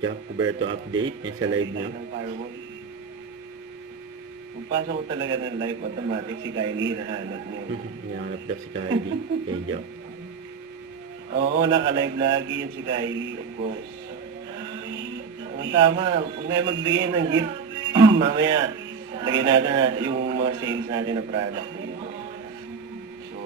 Jack Roberto update. Yan sa live niya. Ng firewall. Kung pasok ko talaga ng live, automatic si Kylie hinahanap niya. Hinahanap daw si Kylie. Kay Jack. Oo, naka-live lagi yan si Kylie, of course. Ang tama, huwag na magbigay ng gift. Mamaya, lagay natin na yung mga sales natin na product. So,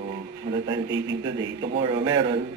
wala tayong taping today. Tomorrow, meron.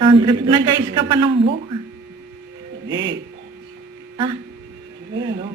Sound trip. Nag-ayos ka pa ng buhok, ah. Hindi. Ah? Ayan, no?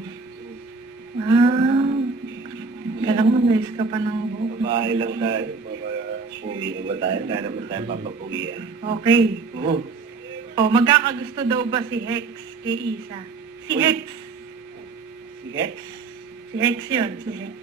Kailangan mag-ayos ka pa ng buhok. Babahay lang tayo. Pugi na ba tayo? Kaya naman tayo papapugian. Okay. Oo. Oh, magkakagusto daw ba si Hex kay Isa? Si Uy. Hex. Si Hex? Si Hex yun, si Hex.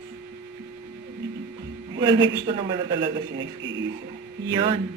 Well, may gusto naman na talaga si Hex kay Isa. Yun.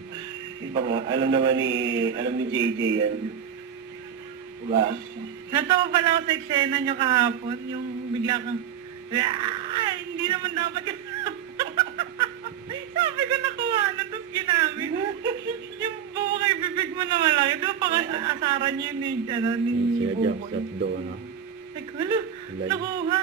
Iba nga, alam ni JJ yan. Diba? Natawa pala ako sa eksena nyo kahapon, yung bigla kang, hindi naman dapat yun. Sabi ko nakuha na, tapos ginamit. Yung buo kay bibig mo na malaki, doon pa kasi asaran niyo ni, ni Siya Jack Buboy. sa doon, no? Like, hala, nakuha.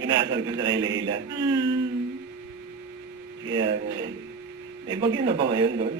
Inasal ko sa kay Leila. Kaya nga eh. May bagyo na ba ngayon doon?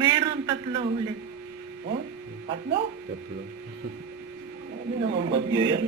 Meron 3 ulit. Huh? Tatlo? Tatlo. Ano naman bagyo yan?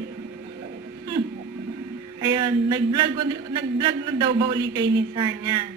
Ayun, nag-vlog na daw ba uli kay ni Sanya?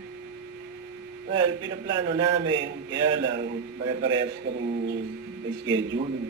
Well, pinaplano namin, kaya lang, pare-parehas kaming may schedule.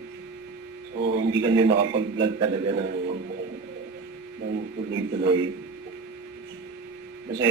So, hindi kami makapag-vlog talaga ng tuloy-tuloy. Kasi,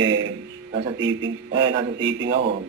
nasa taping ako.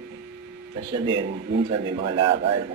Tapos siya din, minsan may mga lakad.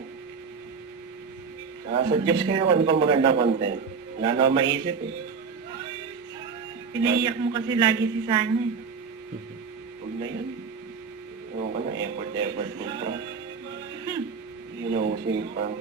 Suggest kayo kung ano pa magandang content. Wala na akong maisip eh. Pinaiyak mo kasi lagi si Sanya. Huwag na yun. Ewan ka na, effort mo pa. You know, same prank.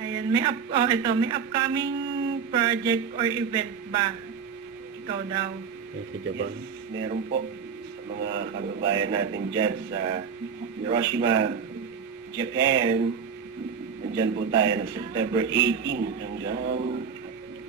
Ayun, may upcoming project or event ba? Ikaw daw. Yan sa Japan. Yes, meron po sa mga kababayan natin dyan sa Hiroshima, Japan. Nandyan po tayo ng September 18 hanggang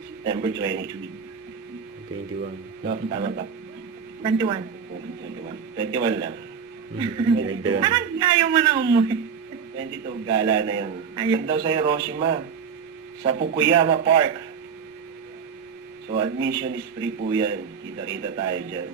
September 22. 21. No, tama ba? 21. 21 lang. Nagdagan. Parang ayaw mo na umuwi. 22, gala na yun. Ayun. Daw sa Hiroshima, sa Fukuyama Park. So, admission is free po yan. Kita-kita tayo dyan.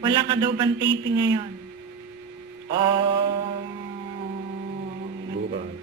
Wala ka daw bang taping ngayon? Bukas.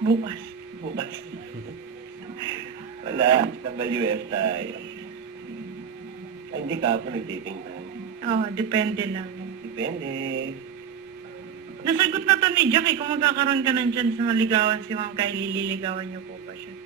Bukas. Bukas. Wala, WF tayo. Ay, hindi ka po nag-taping tayo. Depende lang. Depende. Nasagot na to ni Jack kung magkakaroon ka ng chance na maligawan si Ma'am Kylie, liligawan niyo po ba siya?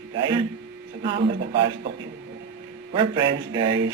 Si Kai, sagot ko na sa pastok yun. We're friends, guys.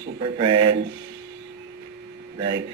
Super friends. Like,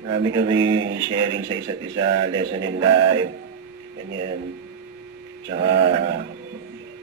marami kami sharing sa isa't isa, lesson in life, ganyan. Tsaka,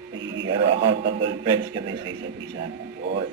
may accountable friends kami sa isa't isa. Yun.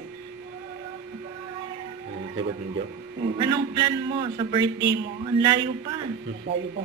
Sagot ng Jack. Anong plan mo sa birthday mo? Ang layo pa. Layo pa.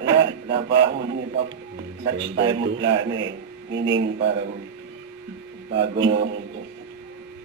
Wala pa akong much time mo plano eh. Meaning parang bago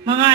Mga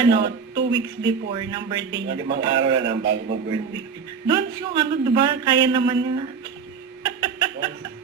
2 weeks before ng birthday niya. 5 araw na lang bago mag-birthday. Doon yung diba? Kaya naman niya.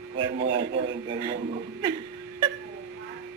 Square mo nga ito, square mo.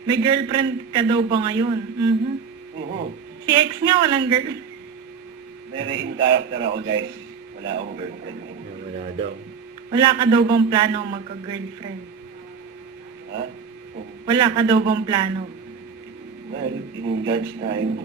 May girlfriend ka daw ba ngayon? Si ex nga walang girl. Very in character ako, guys. Wala akong girlfriend. Wala daw. Wala ka daw bang plano magka-girlfriend? Ha? Wala ka daw bang plano? Well, in God's time.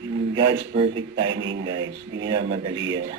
In God's perfect timing, guys. Hindi na madali yan.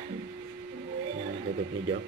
Yan sagot ni Jack.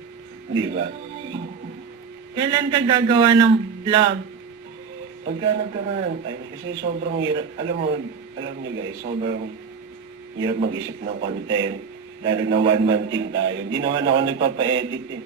Di ba? Kailan ka gagawa ng vlog? Pagka nagkaroon ng time, kasi sobrang hirap, alam nyo guys, sobrang hirap mag-isip ng content. Lalo na one-man team tayo. Hindi naman ako nagpapa-edit eh.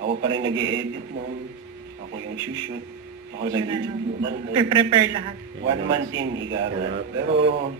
Ako pa rin nag-i-edit nung ako yung shoot. Ako nag-i-edit. Prepare lahat. One-man team, ika. Pero,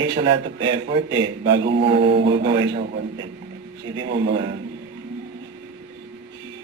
takes a lot of effort bago mo magawa isang content. Isipin mo mga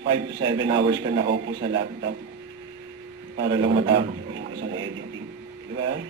5 to 7 hours ka nakaupo sa laptop para lang matapos yung isang editing. Di ba?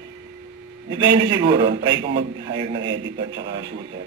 Depende siguro. Try kong mag-hire ng editor tsaka shooter.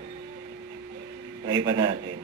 Try pa natin.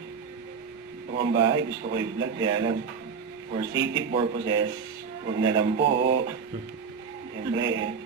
Itong ang bahay, gusto ko i-vlog. Kaya lang, for safety purposes, huwag na lang po. Siyempre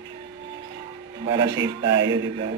para safe tayo, di ba?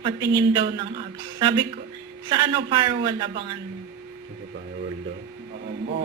Patingin daw ng abs. Sabi ko, sa ano firewall abangan mo? Sa firewall daw. Pangan mo.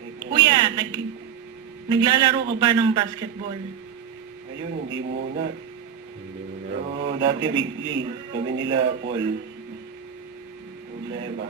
Check mo. Kuya, naglalaro ka ba ng basketball? Ngayon, hindi muna. Hindi mo na. Pero dati weekly, kami nila Paul. Problema.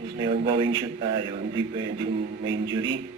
Since may ongoing shoot tayo, hindi pwedeng may injury.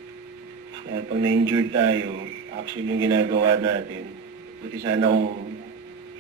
Kaya pag na-injured tayo, action yung ginagawa natin. Buti sana kung...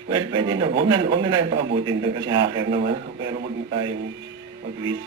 Well, pwede na. Huwag na natin paabutin doon kasi hacker naman ako. Pero huwag na tayong mag-risk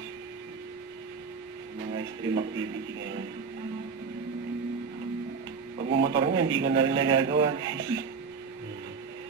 sa mga extreme activity ngayon. Pag mumotor nga, hindi ko na rin nagagawa, guys.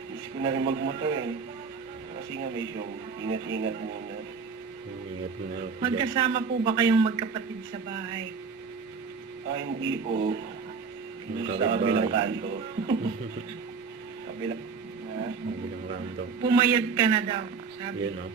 Miss ko na rin magmotor eh. Kasi nga may show. Ingat-ingat muna. Ingat mo na. Magkasama po ba kayong magkapatid sa bahay? Hindi po. Doon sa Kapitbahay. kabilang kanto. Kabilang. Ha? Bilang rando. Pumayat ka na daw, sabi. Yun o.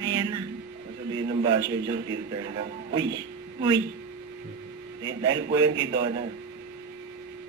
Ayan na. Sasabihin ng basher dyan, filter lang. Uy! Uy. Dahil po yun kay Donna.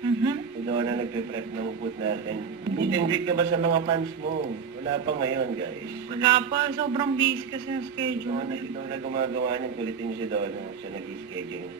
Mhm. Si Donna nagpe-prep ng upot natin. Meet and greet ka ba sa mga fans mo? Wala pa ngayon, guys. Wala pa, sobrang busy kasi ng schedule. Ito na gumagawa niyan, kulitin niyo si Donna. Siya nag-schedule.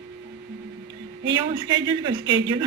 Eh, yung schedule ko, schedule.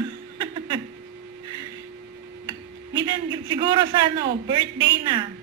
Meet and greet, siguro sa ano, birthday na.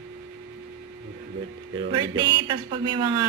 Birthday, tas pag may mga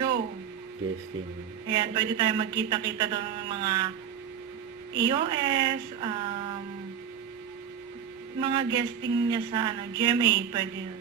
show. Guesting. Ayan, pwede tayo magkita-kita doon ng mga EOS, mga guesting niya sa ano, GMA, pwede yun.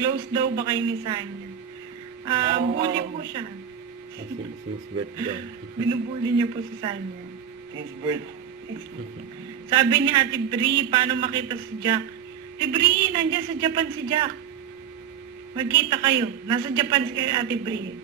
Close daw ba kayo ni Sanya? Bully po siya. Since birth daw. Binubully niya po si Sanya. Since birth. Sabi ni Ate Bri, paano makita si Jack? Ate Bri, nandiyan sa Japan si Jack. Magkita kayo. Nasa Japan si Ate Bri.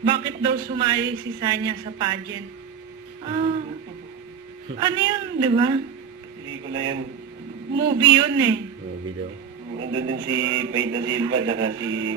Bakit daw sumali si Sanya sa pageant? Ano yun, di ba? Pelikula yun. Movie yun eh. Movie daw. Nandun din si Peida Silva, tsaka si...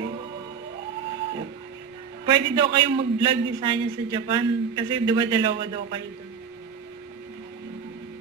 Pwede daw kayong mag-vlog ni Sanya sa Japan. Kasi di ba dalawa daw kayo doon.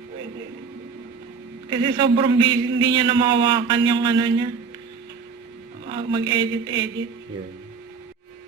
Pwede. Kasi sobrang busy, hindi niya na mahawakan yung ano niya. Mag-edit. Yun.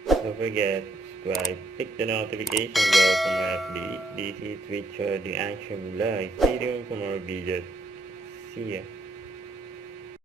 Don't forget, subscribe, click the notification bell for more updates. This is Richard, the Action Live. Stay tuned for more videos. See ya.